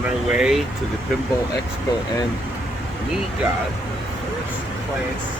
on our way to the Pinball Expo, and we got first class.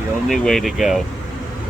The only way to go.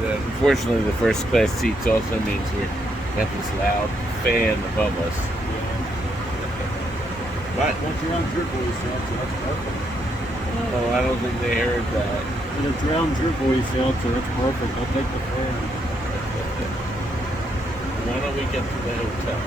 Unfortunately, the first class seats also means we have this loud fan above us. What? That's your own voice, that's perfect. Oh, I don't think they heard that. And it drowns your voice out, so that's perfect. I'll take the fan. Why don't we get to the hotel?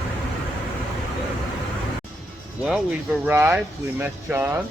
Well, we've arrived. We met John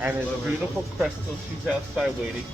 and his beautiful Crystal. She's outside waiting.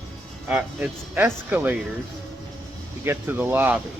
It's escalators to get to the lobby,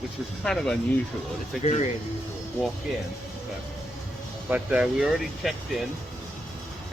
which is kind of unusual. It's very unusual. Walk in, but we already checked in,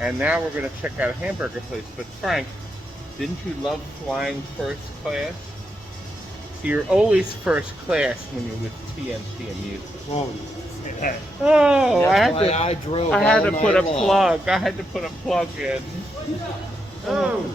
and now we're going to check out a hamburger place. But Frank, didn't you love flying first class? You're always first class when you're with TNT Amusements. Oh, I had to put a plug. I had to put a plug in. Oh.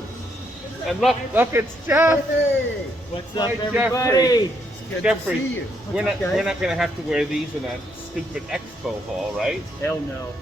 And look, it's Jeff. Hey, what's up, everybody? Jeffrey, To see you. We're not going to have to wear these in that stupid expo hall, right? Hell no.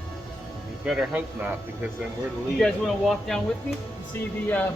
You better hope not, because then we're leaving. You guys want to walk down with me and see the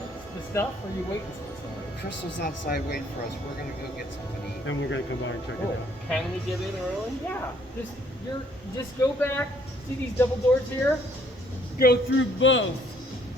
stuff, or are you waiting for somebody? Crystal's outside waiting for us. We're gonna go get something to eat. and we're gonna come by and check it out. Can we get in early? Yeah. Just go back. See these double doors here? Go through both,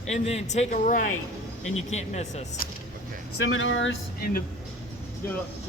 and then take a right, and you can't miss us. Okay. Seminars in the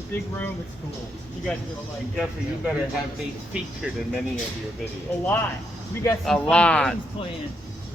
big room. It's cool. You guys are gonna like it. Jeffrey, you better have me featured in many of your videos. A lot. We got some fun things planned.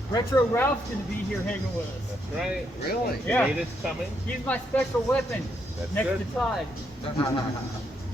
Retro Ralph's gonna be here hanging with us. That's right. Really? Yeah. Nate is coming. He's my special weapon. That's next good. to Todd. A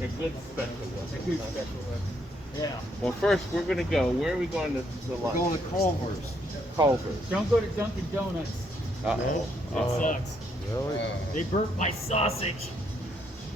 good special one. A good special weapon. Yeah. Well, first we're going to go. Where are we going to lunch? We're going to Culver's. Culver's. Don't go to Dunkin' Donuts. Uh-oh. That sucks. Really? They burnt my sausage.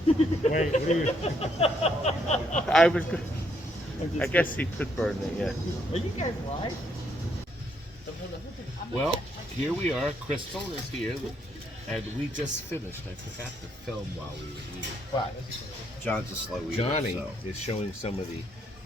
Wait, what are you? I guess he could burn it, yeah. Are you guys live? Well, here we are. Crystal is here, and we just finished. I forgot to film while we were eating. What? John's a slow eater. Johnny is showing some of the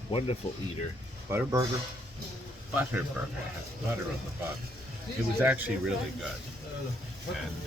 wonderful eater Butterburger. Butterburger. It has butter on the bun. It was actually really good. And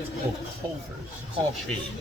it's called Culver's. It's a chain.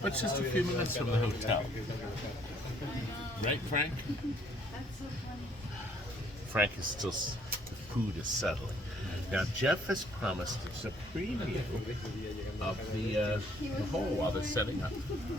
But it's just a few minutes from the hotel. Right, Frank? That's so funny. Frank is still, the food is settling. Now, Jeff has promised us a preview of the hole while they're setting up.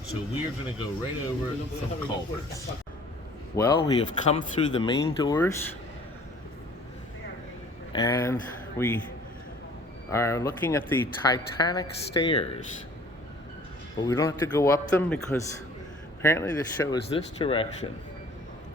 So we are going to go right over from Culver's. Well, we have come through the main doors, and we are looking at the Titanic stairs. But we don't have to go up them because apparently the show is this direction.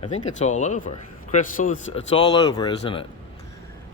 I think it's all over. Crystal, it's all over, isn't it?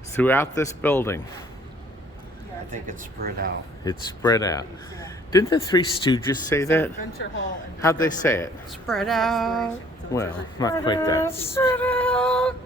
Throughout this building. I think it's spread out. It's spread out. Didn't the Three Stooges say that? How'd they say it? Spread out. Well, not quite that. Spread out.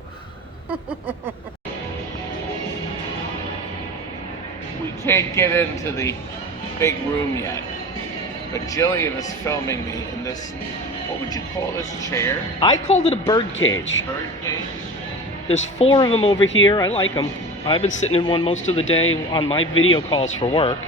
We can't get into the big room yet, but Jillian is filming me in this, what would you call this chair? I called it a bird cage. Bird cage? There's 4 of them over here. I like them. I've been sitting in one most of the day on my video calls for work.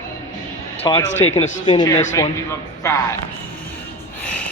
Todd's taking a spin in this one. Me look fat.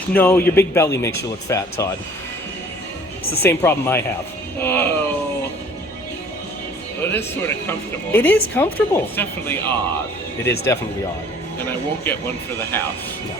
No, your big belly makes you look fat, Todd. It's the same problem I have. Oh. Well, it is sort of comfortable. It is comfortable. It's definitely odd. It is definitely odd. And I won't get one for the house. No.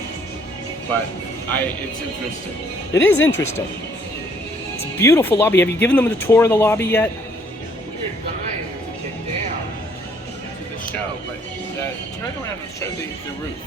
But it's interesting. It is interesting. It's a beautiful lobby. Have you given them the tour of the lobby yet? We're dying to get down to the show, but turn around and show the roof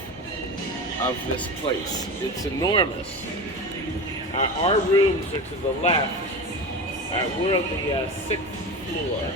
of this place. It's enormous. Our rooms are to the left. We're on the 6th floor.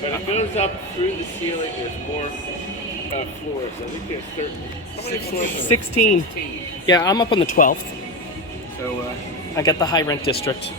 But it goes up through the ceiling. There's more floors. I think there's 13. How many floors? 16. 16. Yeah, I'm up on the 12th. So, I got the high rent district.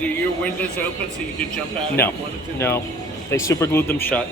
do your windows open so you can jump out No, if you wanted to? no. They super glued them shut.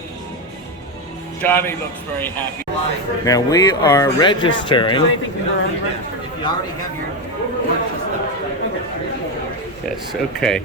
Johnny looks very happy. Now we are registering You already have your lunches done. Yes, okay.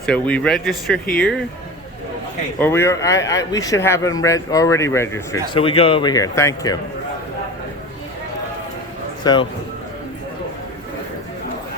So we register here, Okay. or we should have them already registered. So we go over here. Thank you. So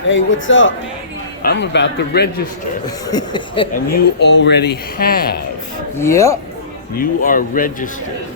Hey, what's up? I'm about to register, and you already have. Yep. You are registered.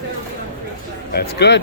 That's good.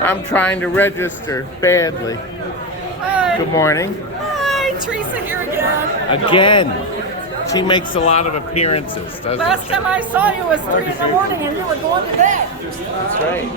I'm trying to register badly. Hi. Good morning. Hi, Teresa here again. Again, she makes a lot of appearances, doesn't Last she? time I saw you was 3 in the morning and you were going to bed. That's right.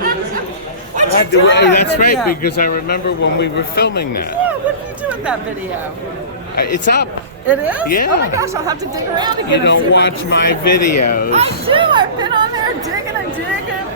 What'd you do with that That's video? right, because I remember when we were filming that. Yeah, what did you do with that video? It's up. It is? Yeah. Oh my gosh, I'll have to dig around again. You and see don't if I watch can my see it. videos. I do. I've been on there digging and digging.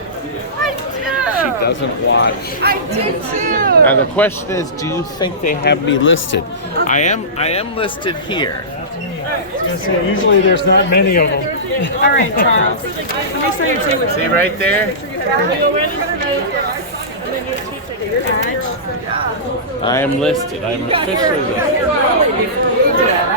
I do. She doesn't watch. I do too. Now the question is, do you think they have me listed? I am listed here. Usually there's not many of them. All right, Charles. Let me show you two with See right there? I am listed. I'm officially listed.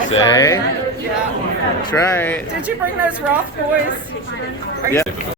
Say. That's right. Did you bring those Roth boys? Are you- Yeah.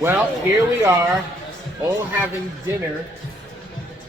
Well, here we are, all having dinner.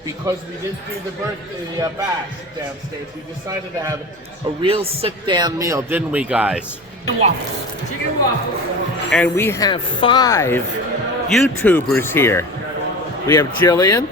Because we didn't do the birthday bash downstairs, we decided to have a real sit-down meal, didn't we, guys? Chicken and waffles. And we have 5 YouTubers here. We have Jillian.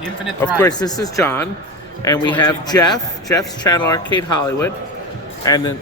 Infinite Of course, this is John. And we have Jeff. Jeff's channel, Arcade Hollywood. And then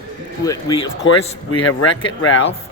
we of course, we have Retro Ralph.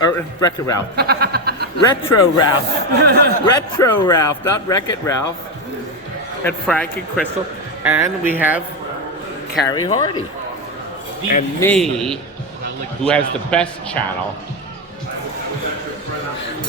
Retro Ralph, not Wreck-It Ralph. And Frank and Crystal. And we have CARY Hardy. And me, who has the best channel,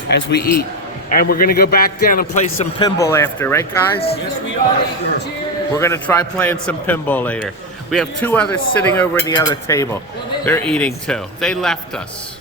as we eat. And we're gonna go back down and play some pinball after, right guys? Yes, we are. Cheers. We're gonna try playing some pinball later. We have 2 others sitting over at the other table. They're eating too. They left us.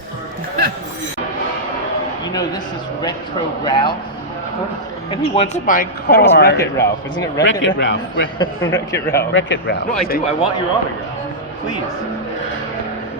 You know, this is Retro Ralph. And he wants to buy car. That was Wreck-It Ralph, isn't it? Wreck-It Ralph. Wreck-It Ralph. Wreck-It Ralph. No, I See? do. I want your autograph. Please.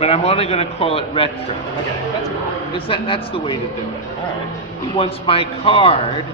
But I'm only gonna call it retro. Okay, that's cool. That's the way to do it. All right. He wants my card.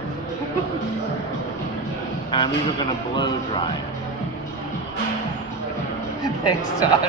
I'm even gonna blow dry it. Thanks, Todd.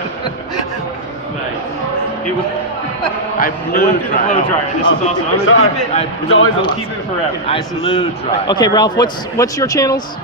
Nice. It was. I It blew went through the dry. blow dryer. This is awesome. I'm gonna keep it. I It's always. blew- I'll keep it forever. I blew dry. Okay, Ralph. What's your channels?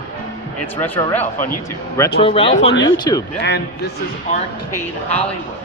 It's Retro Ralph on YouTube. Retro Ralph on YouTube. And this is Arcade Hollywood.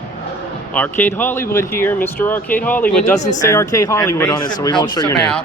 Arcade Hollywood here, Mr. Arcade Hollywood. Doesn't say And- Arcade and Hollywood on it, Mason so we won't helps show your him name. out.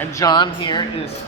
And John here is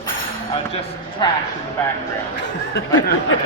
just trash in the background.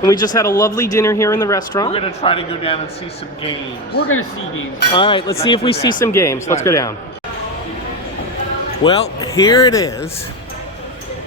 And we just had a lovely dinner here in the We're restaurant. gonna try to go down and see some games. We're gonna see games. All right, let's see if we see some games. Let's go down. Well, here it is.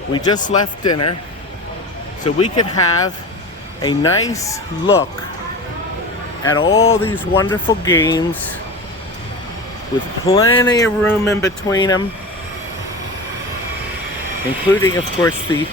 We just left dinner, so we could have a nice look at all these wonderful games with plenty of room in between them, including, of course, the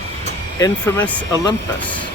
infamous Olympus.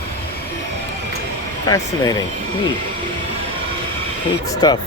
Fascinating. Neat. Neat stuff.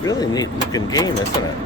Really neat looking game, isn't it?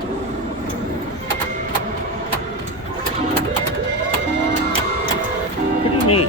Pretty neat.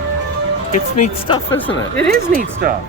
It's neat stuff, isn't it? It is neat stuff.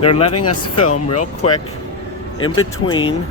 They're letting us film real quick in between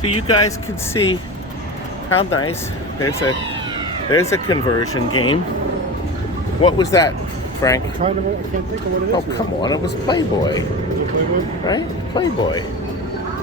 so you guys can see how nice. There's a conversion game. What was that, Frank? I can't think of what it is. Oh, come on, it was Playboy, Playboy? right? Playboy.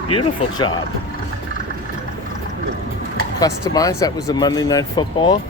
Beautiful job. Customized, that was a Monday Night Football.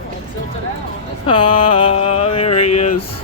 Ah, there he is.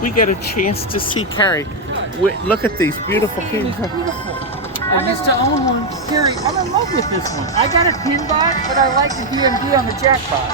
We get a chance to see CARY. Wait, look at these beautiful games. I used to own one. Gary, I'm in love with this one. I got a pinball, but I like the DMD on the jackpot.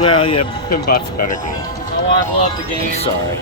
Well, yeah, Pinball's a better game. Oh, I love the game. Sorry.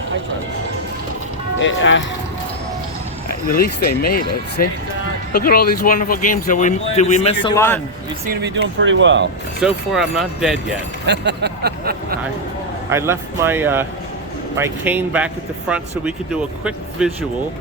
At least they made it, see? Look at all these wonderful games. Did we miss a lot? You seem to be doing pretty well. So far, I'm not dead yet. I left my my cane back at the front so we could do a quick visual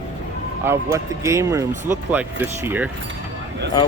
of what the game rooms look like this year.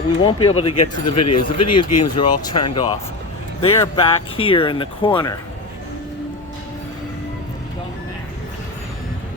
We won't be able to get to the videos. The video games are all turned off. They are back here in the corner.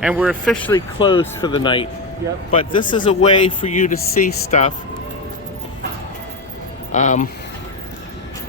And we're officially closed for the night. Yep. But this is a way for you to see stuff.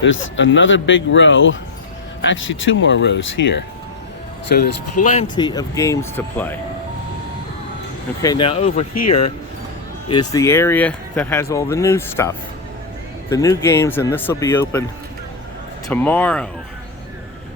There's another big row, actually 2 more rows here. So there's plenty of games to play. Okay, now over here is the area that has all the new stuff. The new games, and this will be open tomorrow.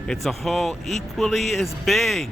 It's a hall equally as big.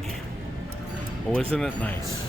Oh, isn't it nice?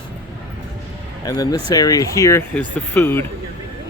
And then this area here is the food,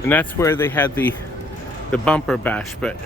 and that's where they had the bumper bash, but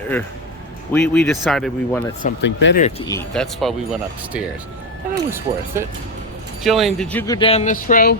we decided we wanted something better to eat. That's why we went upstairs, and it was worth it. Jillian, did you go down this row?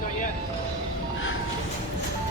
Not yet.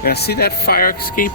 Now see that fire escape?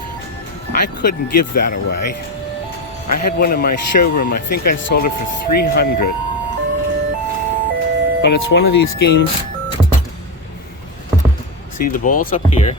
I couldn't give that away. I had one in my showroom. I think I sold it for $300. But it's one of these games. See, the ball's up here.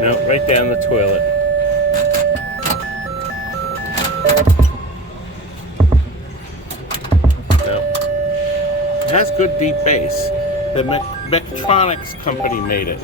No, right down the toilet. No. It has good deep bass. The Mectronics company made it.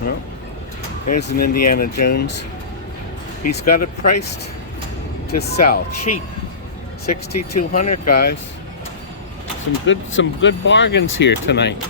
Well, there's an Indiana Jones. He's got it priced to sell cheap, $6,200, guys. Some good bargains here tonight.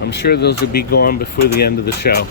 I'm sure those will be gone before the end of the show.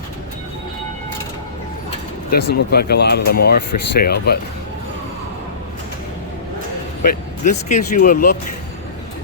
Doesn't look like a lot of them are for sale, but this gives you a look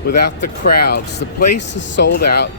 without the crowds. The place is sold out.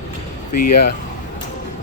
The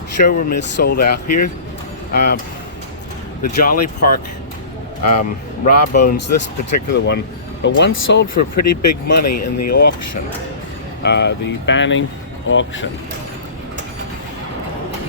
showroom is sold out. Here, the Jolly Park, Rob owns this particular one, but one sold for pretty big money in the auction, the Banning auction.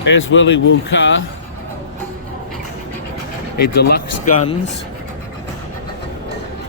There's Willy Wonka, a deluxe guns.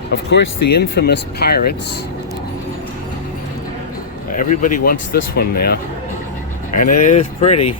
Of course, the infamous Pirates. Everybody wants this one now, and it is pretty.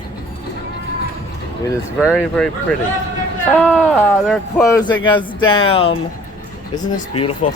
It is very, very pretty. Ah, they're closing us down. Isn't this beautiful?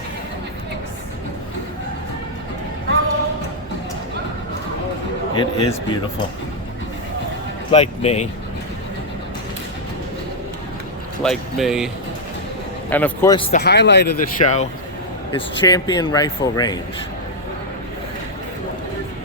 It is beautiful. Like me. Like me. And of course, the highlight of the show is Champion Rifle Range.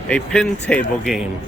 A pin table game.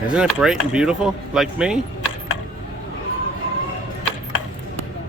Isn't it bright and beautiful? Like me?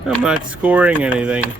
I'm not scoring anything.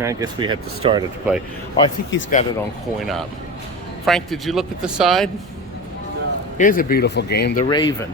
I guess we had to start it to play. Oh, I think he's got it on coin op. Frank, did you look at the side? No. Here's a beautiful game, The Raven.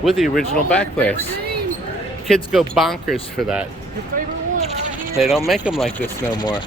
With the original backlash. Kids go bonkers for that. Your favorite one right here. They don't make them like this no more.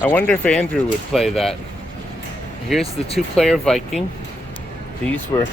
I wonder if Andrew would play that. Here's the 2-player Viking. These were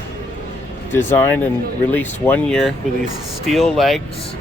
designed and released 1 year with these steel legs.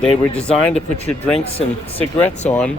They were designed to put your drinks and cigarettes on,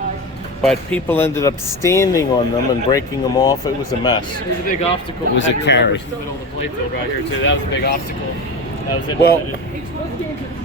but people ended up standing on them and breaking them off. It was a mess. There's a big obstacle. It was a CARY. In the middle of the playfield right here too. That was a big obstacle. That was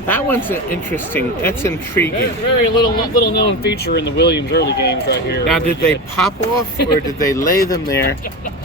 that one's interesting. That's intriguing. There's a very little known feature in the Williams early games right here. Now, did they pop off or did they lay them there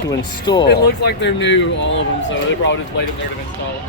to install? It looks like they're new, all of them, so they probably just laid them there to install.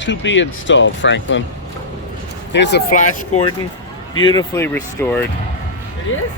To be installed, Franklin. Here's a Flash Gordon, beautifully restored. It is?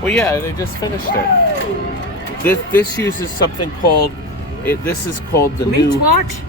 Well, yeah, they just finished it. This uses something called. This is called the Bleach new.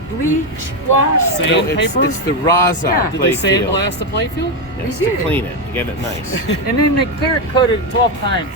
Bleach wash? No, Sandpaper? it's the Raza Yeah. Did they playfield. sandblast the playfield? Yes, They to did. clean it, to get it nice. And then they clear coated 12 times.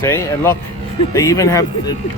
See, and look, they even have,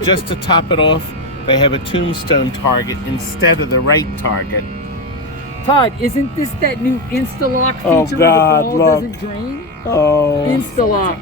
just to top it off, they have a tombstone target instead of the right target. Todd, isn't this that new Insta-Lock feature Oh, God, where the ball look. doesn't drain? Oh, Insta-Lock.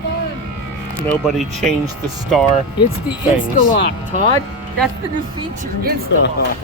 nobody changed the star. It's the things. Insta-Lock, Todd. That's the new feature, Insta-Lock.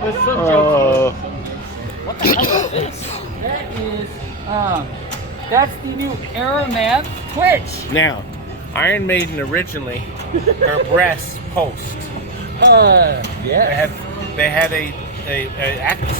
There's some Oh, What the hell is this? That is, that's the new Aeromath Twitch. now, Iron Maiden originally, her breasts pulsed. Yeah. They had a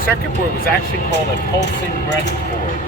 circuit board was actually called a pulsing breast board.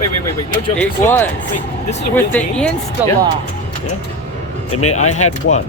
Wait. No joke. It was. Wait, this is a With the real game? Insta-Lock. Yeah. I had one.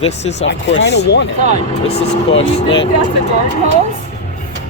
This is of I course. kind of want it. Todd, This is of do course. you think that's a garden hose?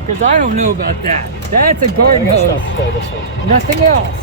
Because I don't know about that. That's a garden hose. Nothing else.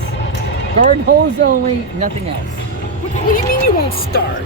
Garden hose only, nothing else. What do you mean you won't start?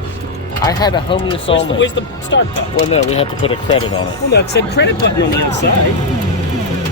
I had a home use only. Where's the start button? Well, no, we had to put a credit on it. Well, no, it said credit button on the inside.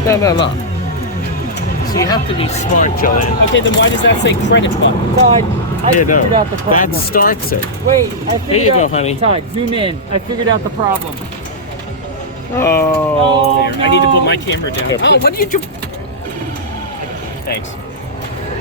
No. So you have to be smart, Jillian. Okay, then why does that say credit button? Todd, I figured out the problem. That starts it. Wait, I figured Here you out. go, honey. Todd, zoom in. I figured out the problem. Oh. There, I need to put my camera down. Here, Oh, what did you do? Thanks.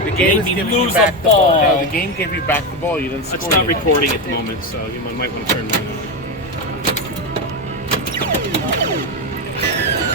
The game is Made me giving you lose back a the ball. ball. No, the game gave you back the ball. You didn't score. It's not anything. recording at the moment, so you might want to turn mine on.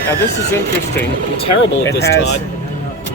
Now this is interesting. I'm terrible at It this, has Todd.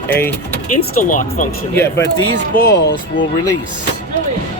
a Insta-lock function. yeah, but these balls will release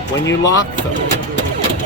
when you lock them.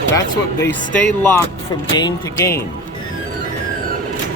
That's what they stay locked from game to game.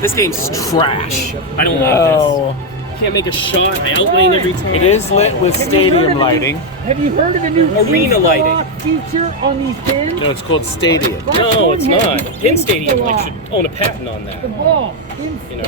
This game's trash. I don't like Oh, this. Can't make a shot. I outlane every time. it is lit with Have you heard of stadium the lighting. Have you heard of the new Arena lighting. Insta-Lock feature on these pins? No, it's called stadium. No, it's not. Pin Stadium Insta-Lock. should own a patent on that. The ball. You know.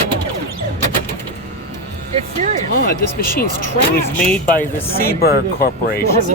It's serious. God, this machine's trash. It was made by the Seaberg Corporation,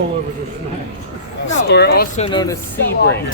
or also known as Sebring.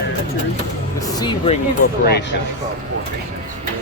The Sebring Corporation.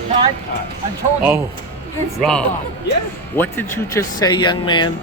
Todd, I told you. Oh, Insta-Lock. Ron. Yeah. What did you just say, young man?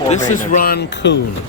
This is Ron Kuhn.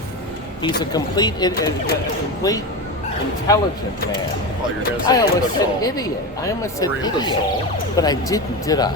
He's a complete intelligent man. I almost said idiot. But I didn't, did I?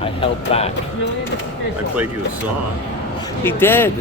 I held back. I played you a song. He did.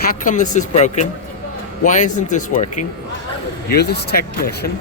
How come this is broken? Why isn't this working? You're this technician.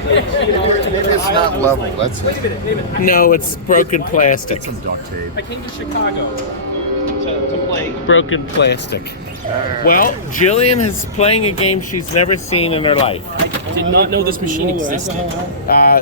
It's not level, that's it. No, it's broken plastic. Some duct tape. I came to Chicago to play. Broken plastic. Well, Jillian is playing a game she's never seen in her life. I did not know this machine existed.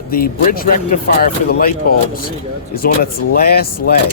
The bridge rectifier for the light bulbs is on its last leg.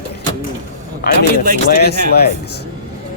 I How mean, many its legs did it last have? legs.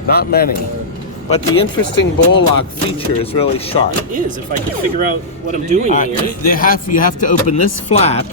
Not many. But the interesting ball lock feature is really sharp. It is, if I could figure out what I'm doing here. You have to open this flap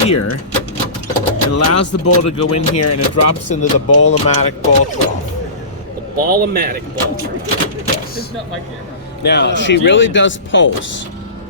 here. It allows the ball to go in here, and it drops into the ball-o-matic ball trough. The ball-o-matic ball. It's not my camera. Now, she really does pulse.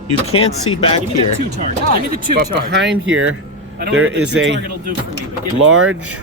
You can't see back Give me here, the two target. Give me the two but target. behind here, I don't there know what the is two a target will do for me, but give it. large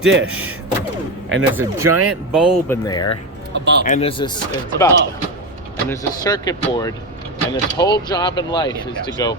dish, and there's a giant bulb in there, Above. and there's this and there's a circuit board, and its whole job in life is to go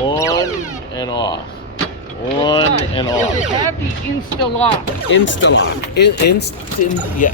on and off, on and Does it off. have the Insta-Lock? Insta-lock. Yeah.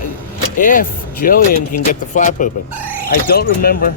If Jillian can get the flap open. I don't remember.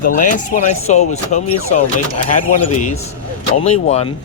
The last one I sold was home use only. I had one of these, only one,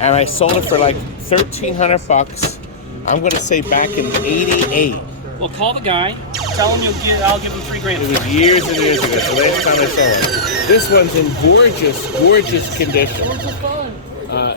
and I sold it for like $1,300. I'm going to say back in '88. Well, call the guy. Tell him I'll give him $3,000. It was years and years ago. The last time I saw it. This one's in gorgeous, gorgeous condition.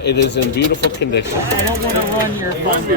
It is in beautiful condition. I don't want to run your phone.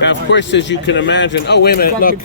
Now, of course, as you can imagine. Oh, wait a minute. Look,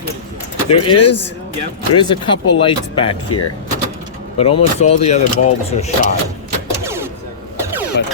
there is a couple lights back here, but almost all the other bulbs are shot. But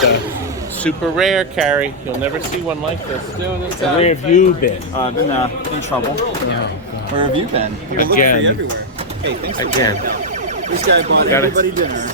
super rare, CARY. You'll never see one like this. Where have you been? I've been in trouble. Where have you been? I've been looking for Again. you everywhere. Hey, thanks for Again. that. This guy bought Got it. everybody dinner.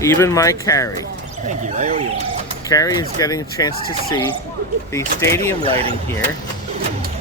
Even my CARY. Thank you. I owe you one. CARY is getting a chance to see the stadium lighting here.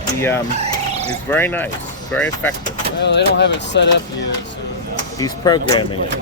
It's very nice, very effective. Well, they don't have it set up yet. So. He's programming it.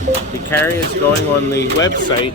The CARY is going on the website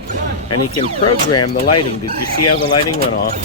and he can program the lighting. Did you see how the lighting went off?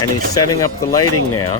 And he's setting up the lighting now.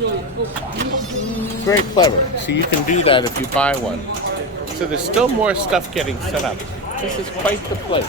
It's very clever. So you can do that if you buy one. So there's still more stuff getting set up. This is quite the place.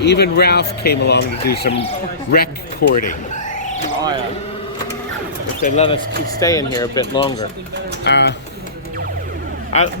Even Ralph came along to do some recording. Oh, yeah. If they let us stay in here a bit longer.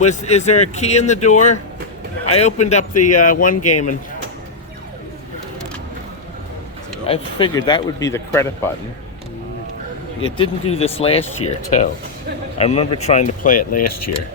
Is there a key in the door? I opened up the one game and I figured that would be the credit button. It didn't do this last year, too. I remember trying to play it last year.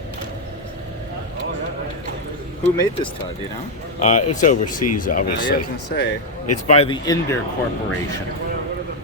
Who made this, Todd, do you know? It's overseas, obviously. Yeah, I was going to say. It's by the Inder Corporation.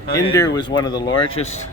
Inder was one of the largest.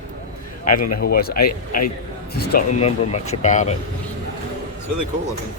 I don't know who it was. I just don't remember much about it. It's really cool looking.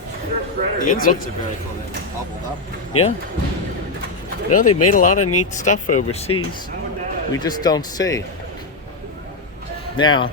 The inserts are very cool. They're bubbled up. Yeah. No, they made a lot of neat stuff overseas. We just don't see. Now,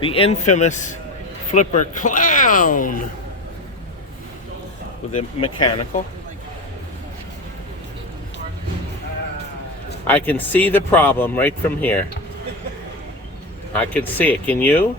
the infamous flipper clown with the mechanical. I can see the problem right from here. I can see it. Can you?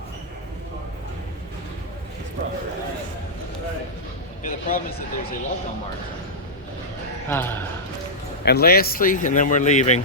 Yeah, the problem is that there's a lockdown mark. And lastly, and then we're leaving,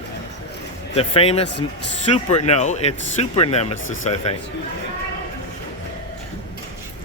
the famous it's Super Nemesis, I think,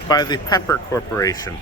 by the Pepper Corporation.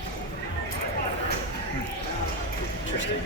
Interesting.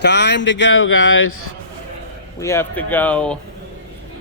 Time to go, guys. We have to go.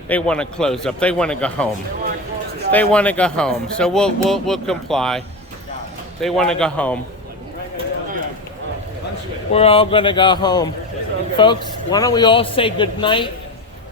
They want to close up. They want to go home. They want to go home. So we'll comply. They want to go home. We're all going to go home. Folks, why don't we all say good night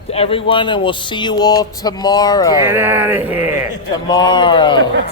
to everyone and we'll see you all tomorrow. Get out of here. Tomorrow.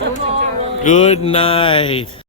Good night.